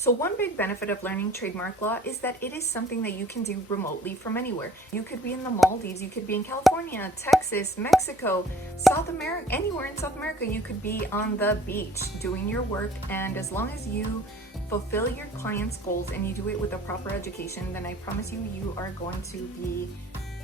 So one big benefit of learning trademark law is that it is something that you can do remotely from anywhere. You could be in the Maldives, you could be in California, Texas, Mexico, South America, anywhere in South America. You could be on the beach doing your work, and as long as you fulfill your client's goals and you do it with a proper education, then I promise you, you are going to be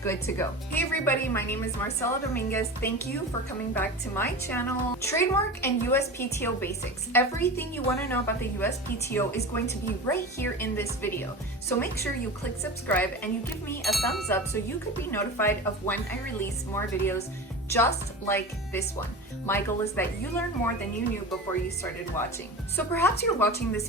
good to go. Hey everybody, my name is Marcella Dominguez. Thank you for coming back to my channel. Trademark and USPTO basics. Everything you want to know about the USPTO is going to be right here in this video. So make sure you click subscribe and you give me a thumbs up so you could be notified of when I release more videos just like this one. My goal is that you learn more than you knew before you started watching. So perhaps you're watching this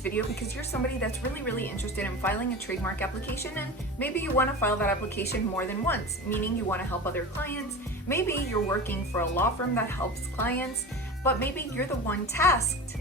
video because you're somebody that's really interested in filing a trademark application, and maybe you want to file that application more than once, meaning you want to help other clients. Maybe you're working for a law firm that helps clients, but maybe you're the one tasked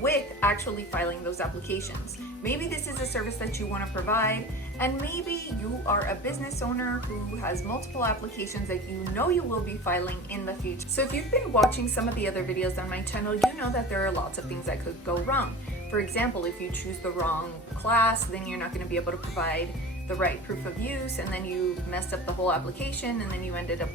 with actually filing those applications. Maybe this is a service that you want to provide, and maybe you are a business owner who has multiple applications that you know you will be filing in the future. So if you've been watching some of the other videos on my channel, you know that there are lots of things that could go wrong. For example, if you choose the wrong class, then you're not going to be able to provide the right proof of use, and then you messed up the whole application, and then you ended up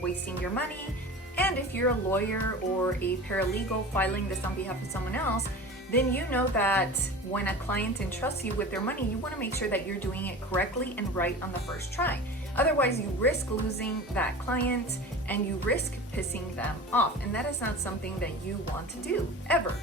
wasting your money. And if you're a lawyer or a paralegal filing this on behalf of someone else, then you know that when a client entrusts you with their money, you want to make sure that you're doing it correctly and right on the first try. Otherwise, you risk losing that client and you risk pissing them off. And that is not something that you want to do, ever.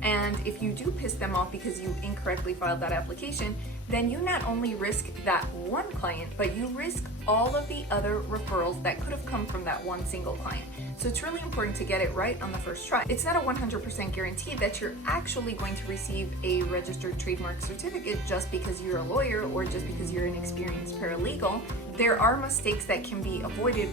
And if you do piss them off because you incorrectly filed that application, then you not only risk that one client, but you risk all of the other referrals that could have come from that one single client. So it's really important to get it right on the first try. It's not a 100% guarantee that you're actually going to receive a registered trademark certificate just because you're a lawyer or just because you're an experienced paralegal. There are mistakes that can be avoided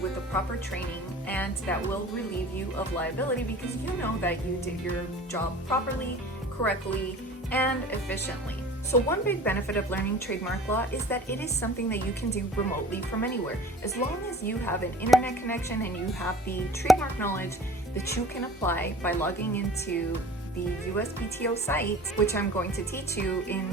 with the proper training, and that will relieve you of liability because you know that you did your job properly, correctly, and efficiently. So one big benefit of learning trademark law is that it is something that you can do remotely from anywhere. As long as you have an internet connection and you have the trademark knowledge that you can apply by logging into the USPTO site, which I'm going to teach you in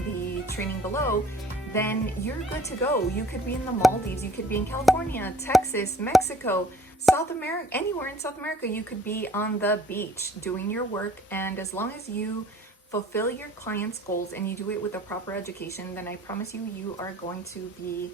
the training below, then you're good to go. You could be in the Maldives, you could be in California, Texas, Mexico, South America, anywhere in South America. You could be on the beach doing your work, and as long as you fulfill your client's goals and you do it with a proper education, then I promise you, you are going to be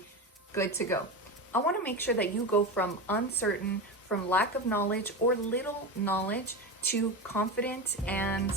good to go. I want to make sure that you go from uncertain, from lack of knowledge or little knowledge, to confident and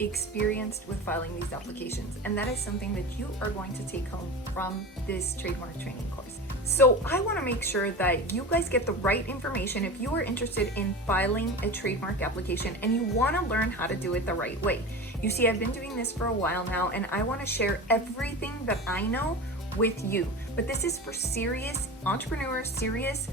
experienced with filing these applications. And that is something that you are going to take home from this trademark training course. So I want to make sure that you guys get the right information if you are interested in filing a trademark application and you want to learn how to do it the right way. You see, I've been doing this for a while now, and I want to share everything that I know with you. But this is for serious entrepreneurs, serious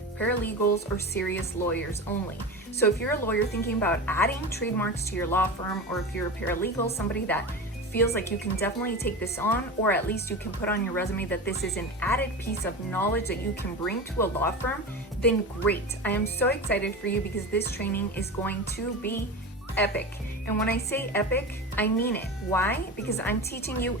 paralegals, or serious lawyers only. So if you're a lawyer thinking about adding trademarks to your law firm, or if you're a paralegal, somebody that feels like you can definitely take this on, or at least you can put on your resume that this is an added piece of knowledge that you can bring to a law firm, then great. I am so excited for you because this training is going to be epic. And when I say epic, I mean it. Why? Because I'm teaching you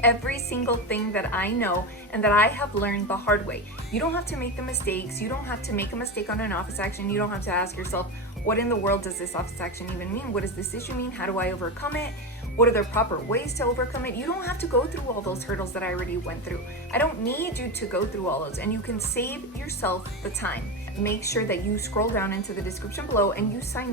every single thing that I know and that I have learned the hard way. You don't have to make the mistakes. You don't have to make a mistake on an office action. You don't have to ask yourself, what in the world does this office action even mean? What does this issue mean? How do I overcome it? What are the proper ways to overcome it? You don't have to go through all those hurdles that I already went through. I don't need you to go through all those, and you can save yourself the time. Make sure that you scroll down into the description below and you sign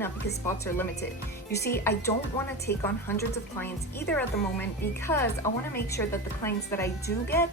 up because spots are limited. You see, I don't want to take on hundreds of clients either at the moment, because I want to make sure that the clients that I do get,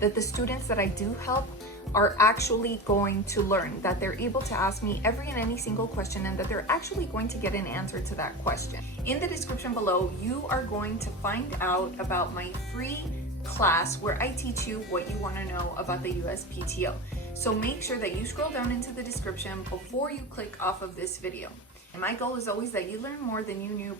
that the students that I do help, are actually going to learn, that they're able to ask me every and any single question, and that they're actually going to get an answer to that question. In the description below, you are going to find out about my free class where I teach you what you want to know about the USPTO. So make sure that you scroll down into the description before you click off of this video. And my goal is always that you learn more than you knew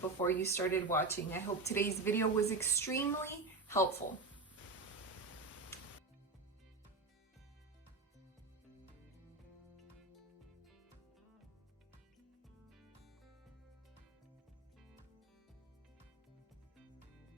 before you started watching. I hope today's video was extremely helpful.